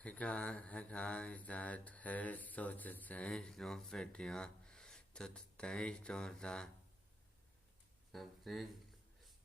Hey guys, that here so today's no video. So today's something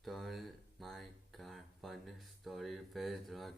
stole my car. Funny story based on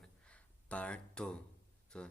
part 2. So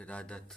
that.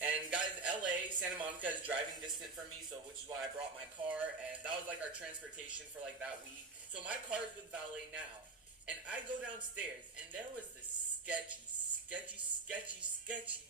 And guys, LA, Santa Monica is driving distant from me, so which is why I brought my car, and that was like our transportation for like that week. So my car is with valet now, and I go downstairs, and there was this sketchy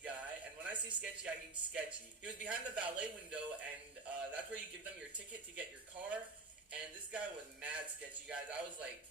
guy, and when I say sketchy, I mean sketchy. He was behind the valet window, and that's where you give them your ticket to get your car, and this guy was mad sketchy, guys. I was like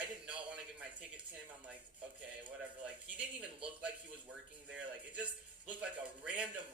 I did not want to give my ticket to him. I'm like, okay, whatever. Like he didn't even look like he was working there. Like it just looked like a random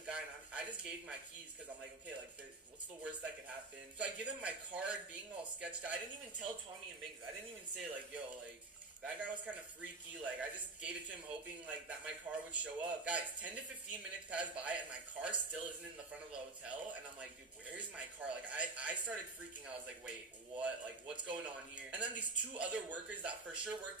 guy, and I just gave my keys because I'm like, okay, like what's the worst that could happen? So I give him my card, being all sketched out. I didn't even tell Tommy and Biggs. I didn't even say like, yo, like that guy was kind of freaky. Like I just gave it to him hoping like that my car would show up. Guys, 10 to 15 minutes passed by and my car still isn't in the front of the hotel, and I'm like, dude, where's my car? Like I started freaking out. I was like, wait, what? Like what's going on here? And then these two other workers that for sure worked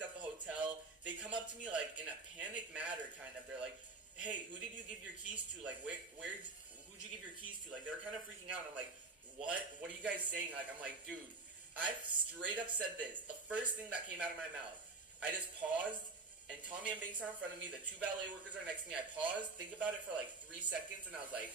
at the hotel, they come up to me like in a panic matter kind of. They're like, hey, who did you give your keys to? Like who'd you give your keys to? Like they were kind of freaking out. And I'm like, what are you guys saying? Like I'm like, dude, I straight up said this. The first thing that came out of my mouth, I just paused, and Tommy and Banks are in front of me. The two valet workers are next to me. I paused, think about it for like 3 seconds, and I was like,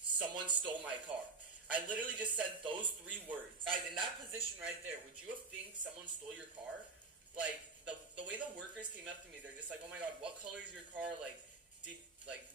someone stole my car. I literally just said those 3 words. Guys, in that position right there, would you have think someone stole your car? Like, the way the workers came up to me, they're just like, oh my god, what color is your car? Like,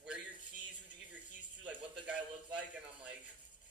where are your keys? Who'd you give your keys to? Like, what the guy looked like? And I'm like,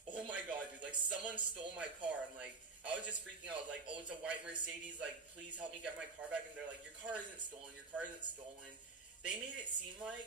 oh my god, dude, like, someone stole my car. And like, I was just freaking out. I was like, oh, it's a white Mercedes. Like, please help me get my car back. And they're like, your car isn't stolen. Your car isn't stolen. They made it seem like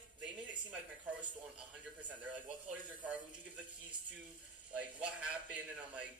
my car was stolen 100%. They're like, what color is your car? Who'd you give the keys to? Like, what happened? And I'm like,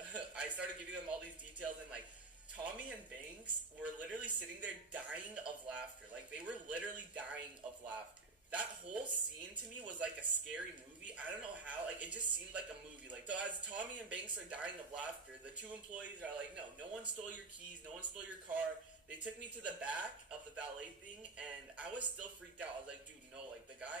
I started giving them all these details, and like, Tommy and Banks were literally sitting there dying of laughter. Like, they were literally dying of laughter. That whole scene to me was like a scary movie. I don't know how. Like, it just seemed like a movie. Like, so as Tommy and Banks are dying of laughter, the two employees are like, no one stole your keys. No one stole your car. They took me to the back of the valet thing, and I was still freaked out. I was like, dude, no. Like, the guy...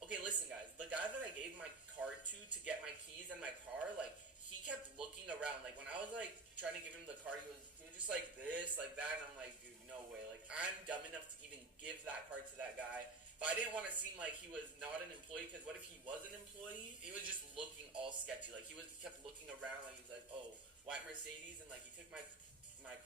Okay, listen, guys. The guy that I gave my card to get my keys and my car, like, he kept looking around. Like, when I was, like, trying to give him the card, he was just like this, like that, and I'm like, dude, no way. Like, I'm dumb enough to even give that card to that guy. But I didn't want to seem like he was not an employee, because what if he was an employee? He was just looking all sketchy. Like, he kept looking around, like, he was like, oh, white Mercedes, and, like, he took my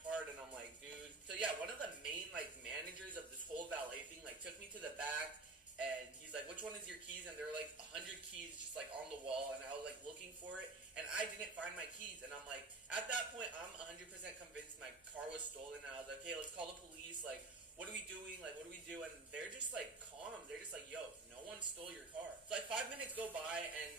card, and I'm like, dude. So, yeah, one of the main, like, managers of this whole valet thing, like, took me to the back, and he's like, which one is your keys? And there were, like, 100 keys just, like, on the wall, and I was, like, looking for it, and I didn't find my keys, and I'm like, at that point, I'm 100% convinced my car was stolen, and I was like, hey, let's call the police, like, what are we doing? Like, what do we do? And they're just, like, calm. They're just like, yo, no one stole your car. So, like, 5 minutes go by, and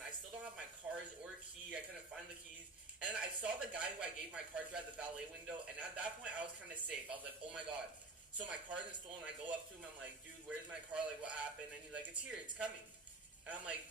I still don't have my cars or key. I couldn't find the keys. And I saw the guy who I gave my car to at the valet window, and at that point, I was kind of safe. I was like, oh, my God. So, my car isn't stolen. I go up to him. I'm like, dude, where's my car? Like, what happened? And he's like, it's here. It's coming. And I'm like,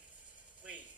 wait.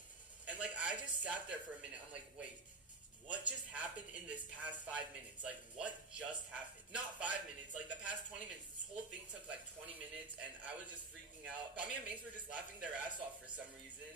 And, like, I just sat there for a minute. I'm like, wait. What just happened in this past 5 minutes? Like, what just happened? Not 5 minutes, like the past 20 minutes. This whole thing took like 20 minutes, and I was just freaking out. Tommy and Banks were just laughing their ass off for some reason.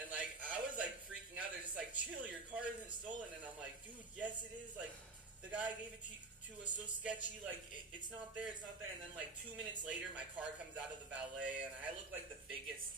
And like, I was like freaking out. They're just like, chill, your car isn't stolen. And I'm like, dude, yes it is. Like, the guy gave it to us so sketchy. Like, it's not there, it's not there. And then like 2 minutes later, my car comes out of the valet, and I look like the biggest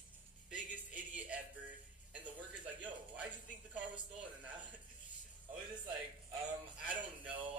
idiot ever. And the worker's like, yo, why'd you think the car was stolen? And I was just like, I don't know.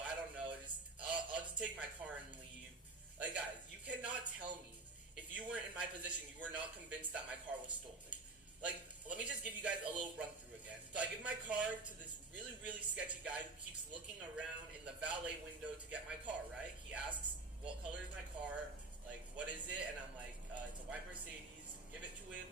I'll just take my car and leave. Like, guys, you cannot tell me, if you weren't in my position, you were not convinced that my car was stolen. Like, let me just give you guys a little run through again. So I give my car to this really sketchy guy who keeps looking around in the valet window to get my car, right? He asks, what color is my car? Like, what is it? And I'm like, it's a white Mercedes. Give it to him.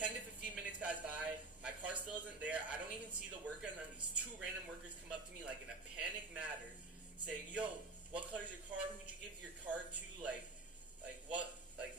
10 to 15 minutes pass by, my car still isn't there, I don't even see the worker, and then these two random workers come up to me like in a panic matter, saying, yo, what color is your car, who'd you give your car to,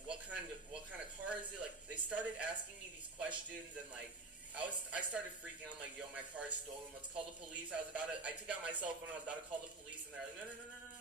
what kind of car is it, like, they started asking me these questions, and like, I started freaking out, I'm like, yo, my car is stolen, let's call the police. I took out my cell phone, I was about to call the police, and they're like,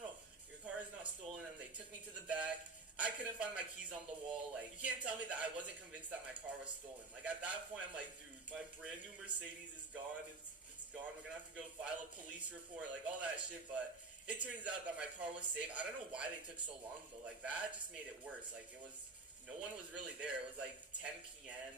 no, your car is not stolen, and they took me to the back. I couldn't find my keys on the wall. Like, you can't tell me that I wasn't convinced that my car was stolen. Like, at that point, I'm like, dude, my brand new Mercedes is gone. It's gone. We're gonna have to go file a police report, like all that shit. But it turns out that my car was safe. I don't know why they took so long though. Like, that just made it worse. Like, it was no one was really there. It was like 10 p.m.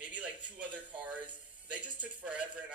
Maybe like two other cars. They just took forever, and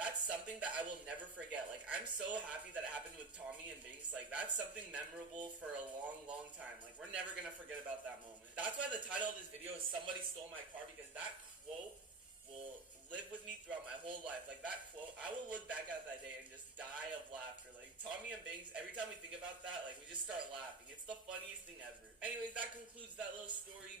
that's something that I will never forget. Like, I'm so happy that it happened with Tommy and Binks. Like, that's something memorable for a long, long time. Like, we're never gonna forget about that moment. That's why the title of this video is Somebody Stole My Car, because that quote will live with me throughout my whole life. Like, that quote, I will look back at that day and just die of laughter. Like, Tommy and Binks, every time we think about that, like, we just start laughing. It's the funniest thing ever. Anyways, that concludes that little story.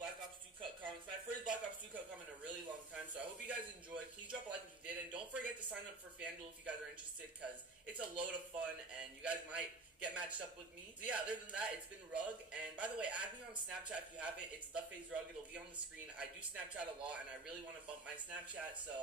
Black Ops 2 cut comments. My first Black Ops 2 cut comment in a really long time, so I hope you guys enjoyed. Please drop a like if you did, and don't forget to sign up for FanDuel if you guys are interested, because it's a load of fun, and you guys might get matched up with me. So yeah, other than that, it's been Rug, and by the way, add me on Snapchat if you haven't. It's the faze Rug. It'll be on the screen. I do Snapchat a lot, and I really want to bump my Snapchat, so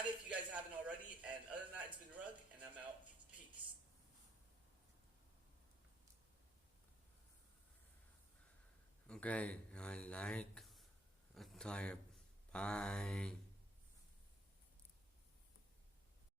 add it if you guys haven't already. And other than that, it's been Rug, and I'm out. Peace. Okay, I like a tire. Bye.